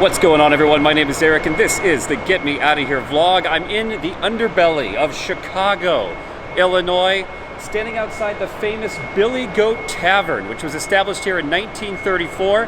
What's going on, everyone? My name is Eric, and this is the Get Me Outta Here vlog. I'm in the underbelly of Chicago, Illinois, standing outside the famous Billy Goat Tavern, which was established here in 1934.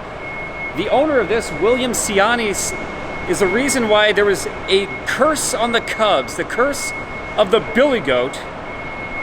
The owner of this, William Ciani, is the reason why there was a curse on the Cubs. The curse of the Billy Goat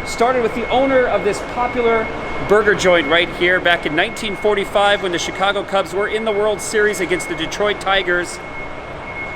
started with the owner of this popular burger joint right here back in 1945 when the Chicago Cubs were in the World Series against the Detroit Tigers.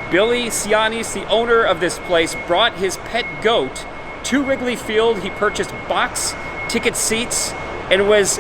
Billy Ciani, the owner of this place, brought his pet goat to Wrigley Field. He purchased box ticket seats and was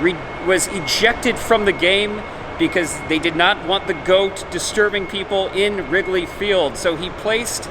ejected from the game because they did not want the goat disturbing people in Wrigley Field. So he placed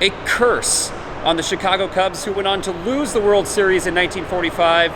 a curse on the Chicago Cubs, who went on to lose the World Series in 1945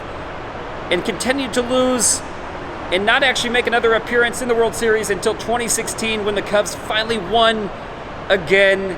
and continued to lose and not actually make another appearance in the World Series until 2016, when the Cubs finally won again.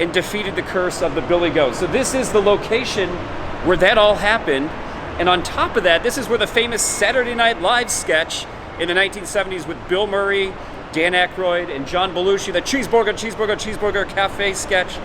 And defeated the curse of the Billy Goat. So this is the location where that all happened. And on top of that, this is where the famous Saturday Night Live sketch in the 1970s with Bill Murray, Dan Aykroyd, and John Belushi, the Cheeseborger Cafe sketch,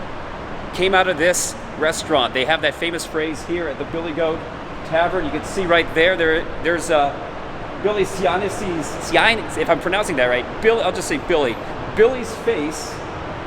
came out of this restaurant. They have that famous phrase here at the Billy Goat Tavern. You can see right there, there's Billy Ciani's, if I'm pronouncing that right, I'll just say Billy. Billy's face,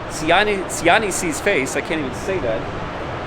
Ciani's face, I can't even say that.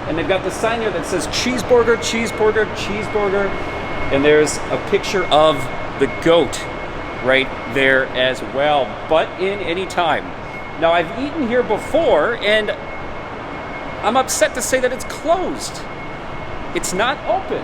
And they've got the sign here that says Cheeseborger, Cheeseborger, Cheeseborger. And there's a picture of the goat right there as well, but in any time. Now, I've eaten here before, and I'm upset to say that it's closed. It's not open.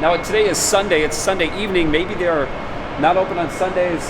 Now, today is Sunday. It's Sunday evening. Maybe they're not open on Sundays.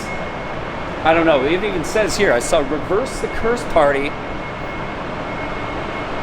I don't know. It even says here, I saw Reverse the Curse Party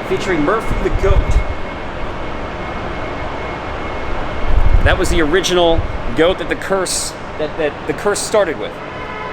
featuring Murphy the Goat. That was the original goat that the curse started with.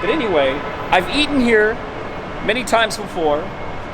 But anyway, I've eaten here many times before.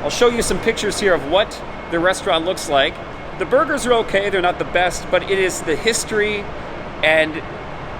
I'll show you some pictures here of what the restaurant looks like. The burgers are okay, they're not the best, but it is the history and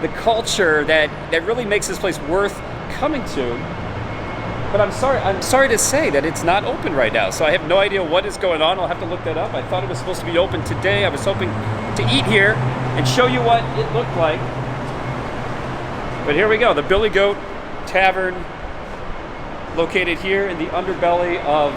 the culture that really makes this place worth coming to. But I'm sorry to say that it's not open right now, so I have no idea what is going on. I'll have to look that up. I thought it was supposed to be open today. I was hoping to eat here and show you what it looked like. But here we go, the Billy Goat Tavern, located here in the underbelly of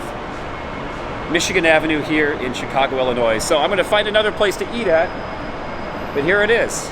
Michigan Avenue here in Chicago, Illinois. So I'm going to find another place to eat at, but here it is.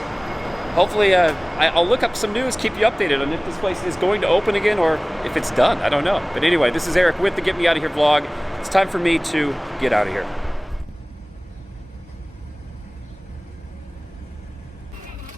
Hopefully, I'll look up some news, keep you updated on if this place is going to open again or if it's done. I don't know. But anyway, this is Eric with the Get Me Outta Here vlog. It's time for me to get out of here.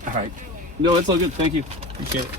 All right. No, it's all good. Thank you. Appreciate it.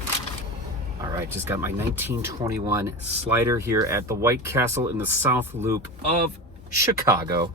All right, just got my 1921 slider here at the White Castle in the South Loop of Chicago.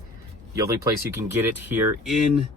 The only place you can get it here in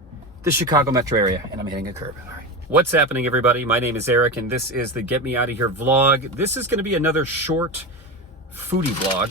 the Chicago metro area. And I'm hitting a curb. All right. What's happening, everybody? My name is Eric, and this is the Get Me Outta Here vlog. This is going to be another short foodie vlog.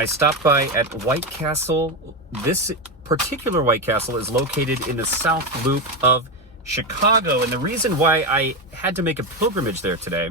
I stopped by at White Castle. This particular White Castle is located in the South Loop of Chicago, and the reason why I had to make a pilgrimage there today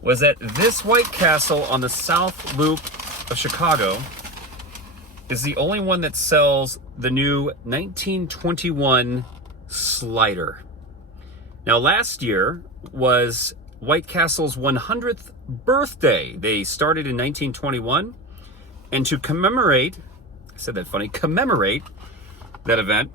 was that this White Castle on the South Loop of Chicago is the only one that sells the new 1921 slider. Now, last year was White Castle's 100th birthday. They started in 1921, and to commemorate, I said that funny, commemorate that event,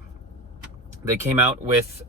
they came out with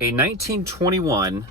a 1921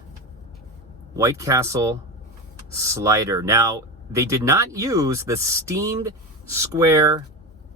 White Castle slider. Now, they did not use the steamed square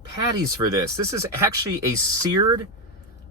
patties for this. This is actually a seared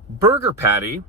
burger patty,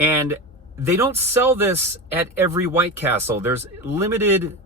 and they don't sell this at every White Castle. There's limited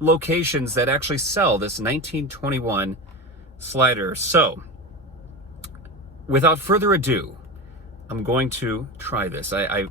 locations that actually sell this 1921 slider. So, without further ado, I'm going to try this. I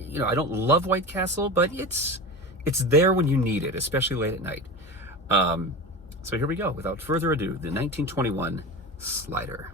don't love White Castle, but it's there when you need it, especially late at night. So here we go. Without further ado, the 1921 slider.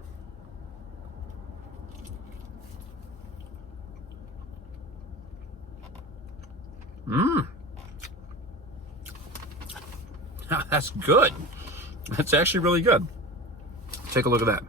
That's good. That's actually really good. Take a look at that.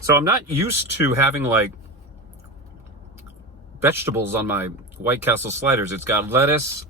So I'm not used to having like vegetables on my White Castle sliders. It's got lettuce,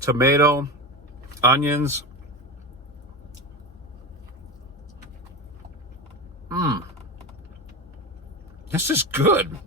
tomato, onions. This is good.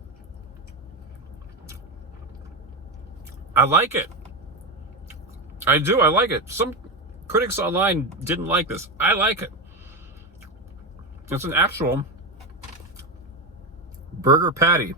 I like it. I do. I like it. Some critics online didn't like this. I like it. It's an actual burger patty.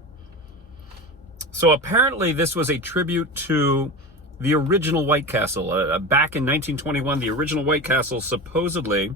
So apparently this was a tribute to the original White Castle. Back in 1921, the original White Castle supposedly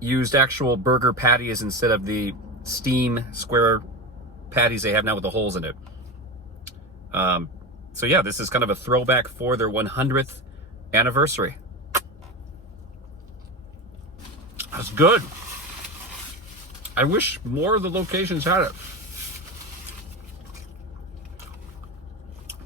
used actual burger patties instead of the steam square patties they have now with the holes in it. So yeah, this is kind of a throwback for their 100th anniversary. That's good. I wish more of the locations had it.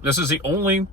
This is the only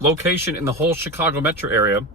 location in the whole Chicago metro area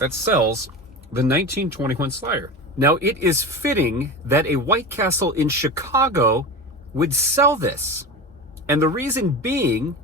that sells the 1921 slider. Now, it is fitting that a White Castle in Chicago would sell this. And the reason being,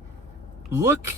look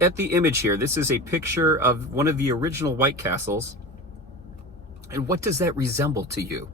at the image here. This is a picture of one of the original White Castles. And what does that resemble to you?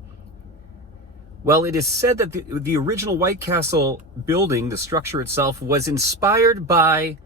Well, it is said that the original White Castle building, the structure itself, was inspired by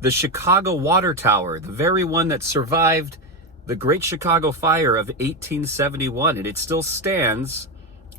the Chicago Water Tower, the very one that survived the Great Chicago Fire of 1871. And it still stands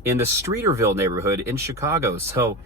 in the Streeterville neighborhood in Chicago. So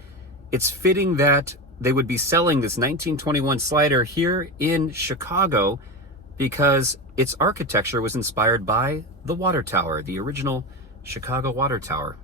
it's fitting that they would be selling this 1921 slider here in Chicago because its architecture was inspired by the water tower, the original Chicago Water Tower.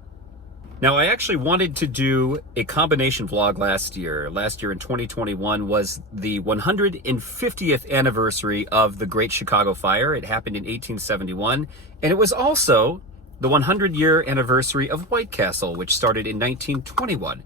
Now, I actually wanted to do a combination vlog last year. Last year in 2021 was the 150th anniversary of the Great Chicago Fire. It happened in 1871. And it was also the 100-year anniversary of White Castle, which started in 1921.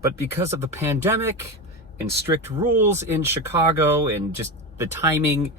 But because of the pandemic and strict rules in Chicago and just the timing,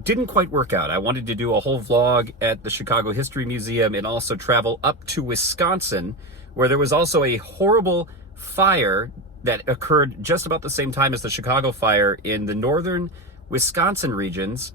didn't quite work out. I wanted to do a whole vlog at the Chicago History Museum and also travel up to Wisconsin, where there was also a horrible fire that occurred just about the same time as the Chicago fire in the northern Wisconsin regions.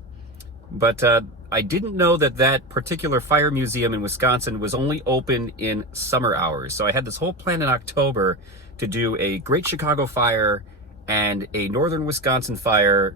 But I didn't know that that particular fire museum in Wisconsin was only open in summer hours. So I had this whole plan in October to do a Great Chicago Fire and a Northern Wisconsin fire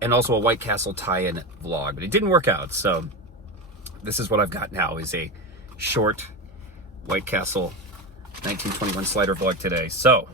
and also a White Castle tie-in vlog, but it didn't work out. So this is what I've got now, is a short White Castle 1921 slider vlog today. So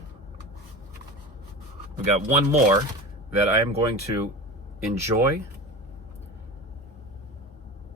we've got one more that I am going to enjoy,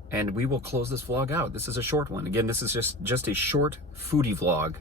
and we will close this vlog out. This is a short one. Again, this is just a short foodie vlog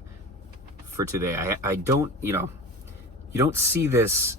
for today. I don't, you don't see this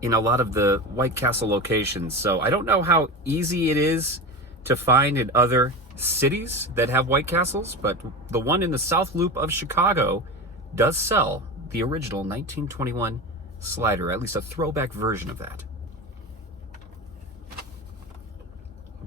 in a lot of the White Castle locations. So I don't know how easy it is to find in other cities that have White Castles, but the one in the South Loop of Chicago does sell the original 1921 slider, at least a throwback version of that.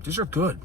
These are good.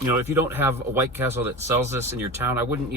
If you don't have a White Castle that sells this in your town, I wouldn't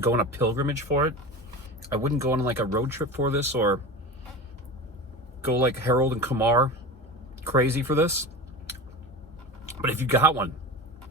go on a pilgrimage for it. I wouldn't go on like a road trip for this, or go like Harold and Kumar crazy for this. But if you got one,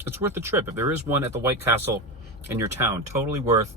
it's worth the trip. If there is one at the White Castle in your town, totally worth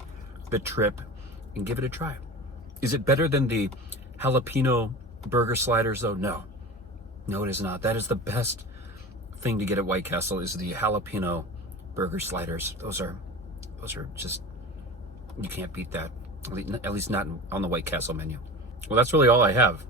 the trip, and give it a try. Is it better than the jalapeno burger sliders though? No, it is not. That is the best thing to get at White Castle, is the jalapeno burger sliders. Those are just, you can't beat that. At least not on the White Castle menu. Well, that's really all I have.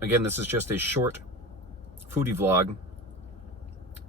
Again, this is just a short foodie vlog.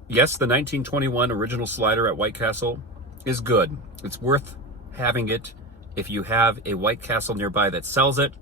Yes, the 1921 original slider at White Castle is good. It's worth having it if you have a White Castle nearby that sells it.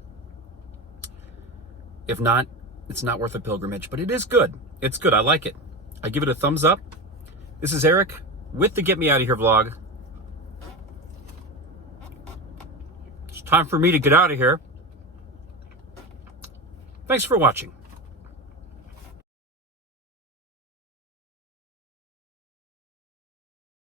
If not, it's not worth a pilgrimage, but it is good. It's good. I like it. I give it a thumbs up. This is Eric with the Get Me Out of Here vlog. It's time for me to get out of here. Thanks for watching.